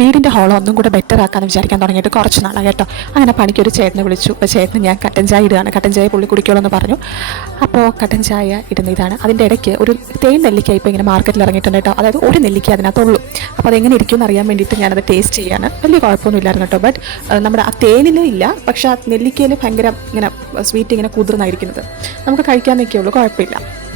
വീടിൻ്റെ ഹോൾ ഒന്നും കൂടെ ബെറ്റർ ആക്കാമെന്ന് വിചാരിക്കാൻ തുടങ്ങിയിട്ട് കുറച്ച് നാളാണ് കേട്ടോ. അങ്ങനെ പണിക്കൊരു ചേട്ടനെ വിളിച്ചു. അപ്പോൾ ചേട്ടന് ഞാൻ കട്ടൻ ചായ ഇടുകയാണ്. കട്ടൻ ചായ പുള്ളി കുടിക്കുള്ളൂ പറഞ്ഞു. അപ്പോൾ കട്ടൻ ചായ ഇടുന്ന ഇതാണ്. അതിൻ്റെ ഇടയ്ക്ക് ഒരു തേൻ നെല്ലിക്ക ഇപ്പോൾ ഇങ്ങനെ മാർക്കറ്റിൽ ഇറങ്ങിയിട്ടുണ്ട് കേട്ടോ. അതായത് ഒരു നെല്ലിക്ക അതിനകത്തുള്ളൂ. അപ്പോൾ അതെങ്ങനെ ഇരിക്കുമെന്ന് അറിയാൻ വേണ്ടിയിട്ട് ഞാനത് ടേസ്റ്റ് ചെയ്യാണ്. വലിയ കുഴപ്പമൊന്നും ഇല്ലായിരുന്നു കേട്ടോ. ബട്ട് നമ്മുടെ ആ തേനിലും ഇല്ല, പക്ഷേ ആ നെല്ലിക്കയിൽ ഭയങ്കര ഇങ്ങനെ സ്വീറ്റ് ഇങ്ങനെ കുതിർന്നായിരിക്കുന്നത്. നമുക്ക് കഴിക്കാനൊക്കെ ഉള്ളൂ, കുഴപ്പമില്ല.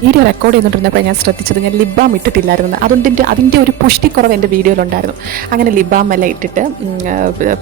വീഡിയോ റെക്കോർഡ് ചെയ്തുകൊണ്ടിരുന്നപ്പോൾ ഞാൻ ശ്രദ്ധിച്ചത് ഞാൻ ലിപ് ബാം ഇട്ടിട്ടില്ലായിരുന്നു. അതുകൊണ്ട് അതിൻ്റെ ഒരു പുഷ്ടിക്കുറവ് എൻ്റെ വീഡിയോയിലുണ്ടായിരുന്നു. അങ്ങനെ ലിപ് ബാം എല്ലാം ഇട്ടിട്ട്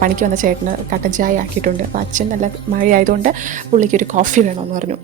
പണിക്ക് വന്ന ചേട്ടന് കട്ടൻ ചായ ആക്കിയിട്ടുണ്ട്. അപ്പോൾ അച്ഛൻ നല്ല മഴയായതുകൊണ്ട് പുള്ളിക്ക് ഒരു കോഫി വേണമെന്ന് പറഞ്ഞു.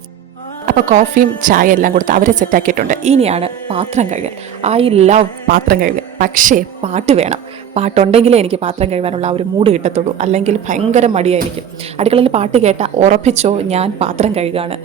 അപ്പോൾ കോഫിയും ചായ എല്ലാം കൊടുത്ത് അവരെ സെറ്റാക്കിയിട്ടുണ്ട്. ഇനിയാണ് പാത്രം കഴുകൽ. ഐ ലവ് പാത്രം കഴുകൽ. പക്ഷേ പാട്ട് വേണം. പാട്ടുണ്ടെങ്കിലേ എനിക്ക് പാത്രം കഴുകാനുള്ള ആ ഒരു മൂഡ് കിട്ടത്തുള്ളൂ. അല്ലെങ്കിൽ ഭയങ്കര മടിയായിരിക്കും. അടുക്കളയിൽ പാട്ട് കേട്ടാൽ ഉറപ്പിച്ചോ ഞാൻ പാത്രം കഴുകാണ്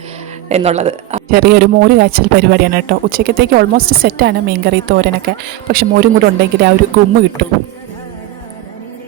എന്നുള്ളത്. ചെറിയൊരു മോര് കാച്ചൽ പരിപാടിയാണ് കേട്ടോ. ഉച്ചക്കത്തേക്ക് ഓൾമോസ്റ്റ് സെറ്റാണ് മീൻകറി തോരനൊക്കെ. പക്ഷെ മോരും കൂടെ ഉണ്ടെങ്കിൽ ആ ഒരു ഗുമ്മ് കിട്ടും.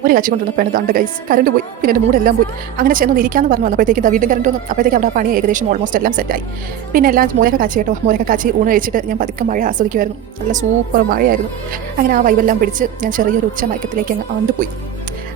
ഒരു കാച്ചി കൊണ്ടുവന്നപ്പോൾ ദാണ്ട് ഗൈസ് കറണ്ട് പോയി. പിന്നെ എൻ്റെ മൂടെല്ലാം പോയി. അങ്ങനെ ചെന്നൊന്ന് ഇരിക്കാമെന്ന് പറഞ്ഞു വന്നപ്പോഴത്തേക്ക് വീണ്ടും കറണ്ട് വന്നു. അപ്പോഴത്തേക്ക് അവിടെ പണി ഏകദേശം ഓൾമോസ്റ്റ് എല്ലാം സെറ്റായി. പിന്നെ എല്ലാം മോരൊക്കെ കാച്ചി കേട്ടോ. മോരൊക്കെ കാച്ചി ഊണ് കഴിച്ചിട്ട് ഞാൻ പതുക്കെ മഴ ആസ്വദിക്കുമായിരുന്നു. നല്ല സൂപ്പർ മഴയായിരുന്നു. അങ്ങനെ ആ വൈബെല്ലാം പിടിച്ച് ഞാൻ ചെറിയൊരു ഉച്ച മയക്കത്തിലേക്ക് അങ്ങ് ആണ്ടുപോയി.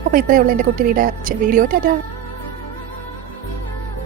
അപ്പോൾ ഇത്രയേ ഉള്ളൂ എൻ്റെ കുട്ടി വീഡിയോ. ടാറ്റാ.